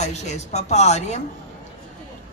nostājušies pa pāriem.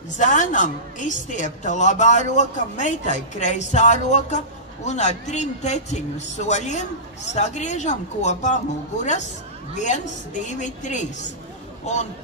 Zēnam izstiepta labā roka, meitai kreisā roka un ar 3 teciņu soļiem sagriežam kopā muguras 1, 2, 3. Un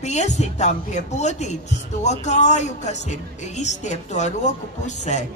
piesitam pie potītes to kāju, kas ir izstiepto roku pusē.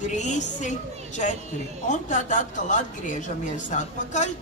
3, 4. Un tad atkal atgriežamies atpakaļ.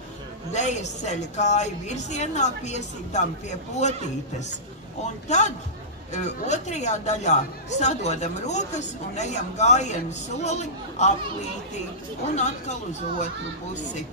Dejas ceļa kāju virzienā piesitam pie potītes. Un tad otrajā daļā sadodam rokas un ejam gājienu soli aplītī un atkal uz otru pusi.